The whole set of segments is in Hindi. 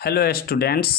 हेलो स्टूडेंट्स,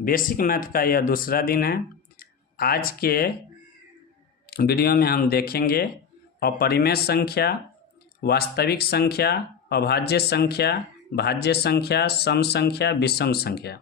बेसिक मैथ का यह दूसरा दिन है। आज के वीडियो में हम देखेंगे अपरिमेय संख्या, वास्तविक संख्या, अभाज्य संख्या, भाज्य संख्या, सम संख्या, विषम संख्या।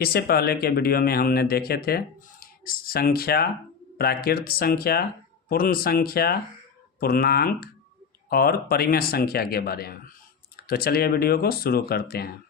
इससे पहले के वीडियो में हमने देखे थे संख्या, प्राकृत संख्या, पूर्ण संख्या, पूर्णांक और परिमेय संख्या के बारे में। तो चलिए वीडियो को शुरू करते हैं।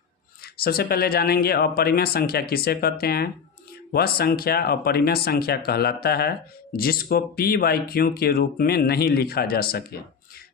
सबसे पहले जानेंगे अपरिमेय संख्या किसे कहते हैं। वह संख्या अपरिमेय संख्या कहलाता है जिसको p/q के रूप में नहीं लिखा जा सके।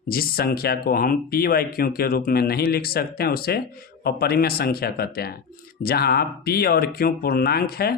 जिस संख्या को हम p/q के रूप में नहीं लिख सकते हैं उसे अपरिमेय संख्या कहते हैं। जहाँ p और q पूर्णांक है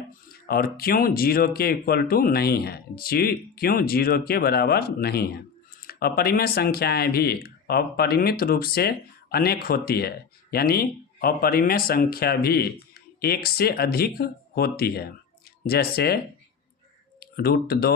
और q 0 के इक्वल टू नहीं है, q 0 के बराबर नहीं है। अपरिमेय संख्याएं भी अपरिमित रूप से अनेक होती है, यानी अपरिमेय संख्या भी एक से अधिक होती है। जैसे √2,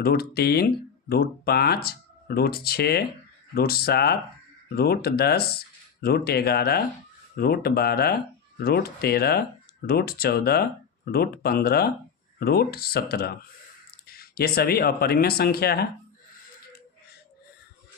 √3, √5, √6, √7, √10, √11, √12, √13, √14, √15, √17 ये सभी अपरिमेय संख्या है।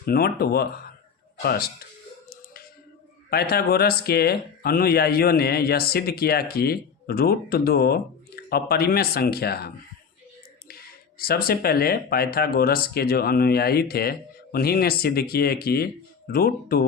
नोट फर्स्ट, पाइथागोरस के अनुयायियों ने यह सिद्ध किया कि √2 अपरिमेय संख्या है। सबसे पहले पाइथागोरस के जो अनुयायी थे उन्हीं ने सिद्ध किए कि √2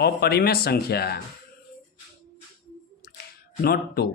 अपरिमेय संख्या है। नोट 2,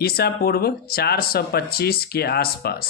ईसा पूर्व 425 के आसपास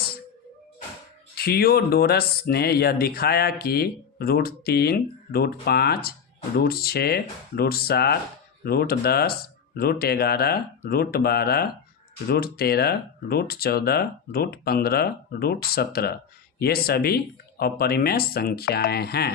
थियोडोरस ने यह दिखाया कि √3, √5, √6, √7, √10, √11, √12, √13, √14, √15, √17 ये सभी अपरिमेय संख्याएं हैं।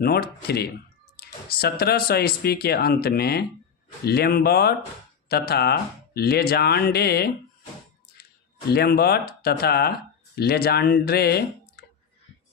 नोट 3, 1700 ईस्वी के अंत में लेम्बर्ट तथा लेजांड्रे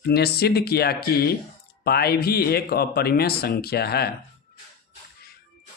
ने सिद्ध किया कि पाई भी एक अपरिमेय संख्या है।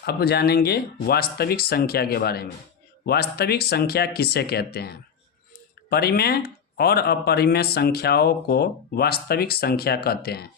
अब जानेंगे वास्तविक संख्या के बारे में। वास्तविक संख्या किसे कहते हैं। परिमेय और अपरिमेय संख्याओं को वास्तविक संख्या कहते हैं।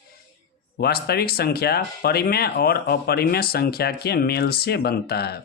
वास्तविक संख्या परिमेय और अपरिमेय संख्या के मेल से बनता है।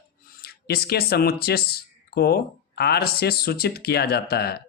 इसके समुच्चय को r से सूचित किया जाता है,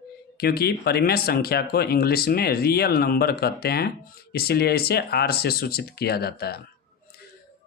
क्योंकि परिमेय संख्या को इंग्लिश में रियल नंबर कहते हैं, इसलिए इसे r से सूचित किया जाता है।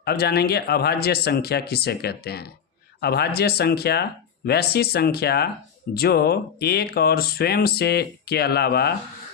अब जानेंगे अभाज्य संख्या किसे कहते हैं। अभाज्य संख्या वैसी संख्या जो एक और स्वयं से के अलावा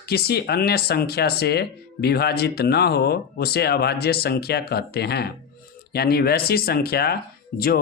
किसी अन्य संख्या से विभाजित न हो उसे अभाज्य संख्या कहते हैं। यानी वैसी संख्या जो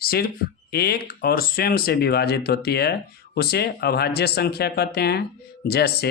सिर्फ एक और स्वयं से विभाजित होती है उसे अभाज्य संख्या कहते हैं। जैसे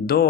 2,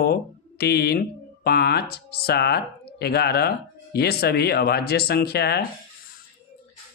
3, 5, 7, 11 ये सभी अभाज्य संख्या है।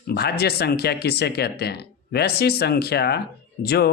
भाज्य संख्या किसे कहते हैं। वैसी संख्या जो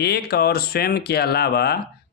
एक और स्वयं के अलावा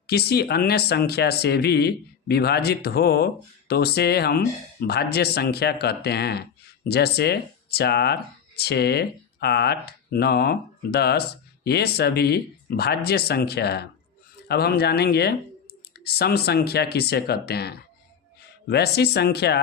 किसी अन्य संख्या से भी विभाजित हो तो उसे हम भाज्य संख्या कहते हैं। जैसे 4, 6, 8, 9, 10 ये सभी भाज्य संख्या है। अब हम जानेंगे सम संख्या किसे कहते हैं। वैसी संख्या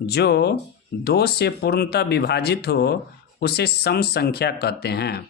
जो 2 से पूर्णतः विभाजित हो उसे सम संख्या कहते हैं।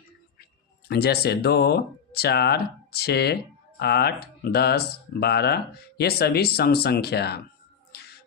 जैसे 2, 4, 6, 8, 10, 12 ये सभी सम संख्या है।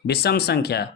विषम संख्या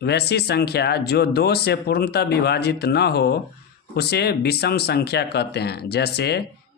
वैसी संख्या जो 2 से पूर्णतः विभाजित न हो उसे विषम संख्या कहते हैं। जैसे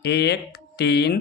1, 3,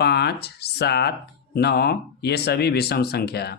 5, 7, 9 ये सभी विषम संख्या है।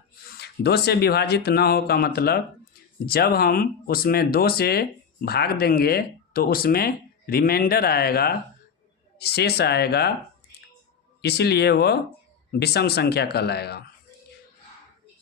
2 से विभाजित न हो का मतलब जब हम उसमें 2 से भाग देंगे तो उसमें रिमाइंडर आएगा, शेष आएगा, इसलिए वो विषम संख्या कहलाएगा।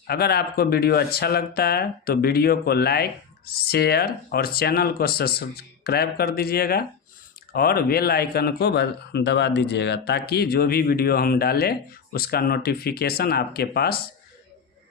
अगर आपको वीडियो अच्छा लगता है तो वीडियो को लाइक, शेयर और चैनल को सब्सक्राइब कर दीजिएगा और बेल आइकन को दबा दीजिएगा ताकि जो भी वीडियो हम डालें उसका नोटिफिकेशन आपके पास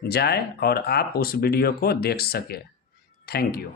जाए और आप उस वीडियो को देख सकें। Thank you.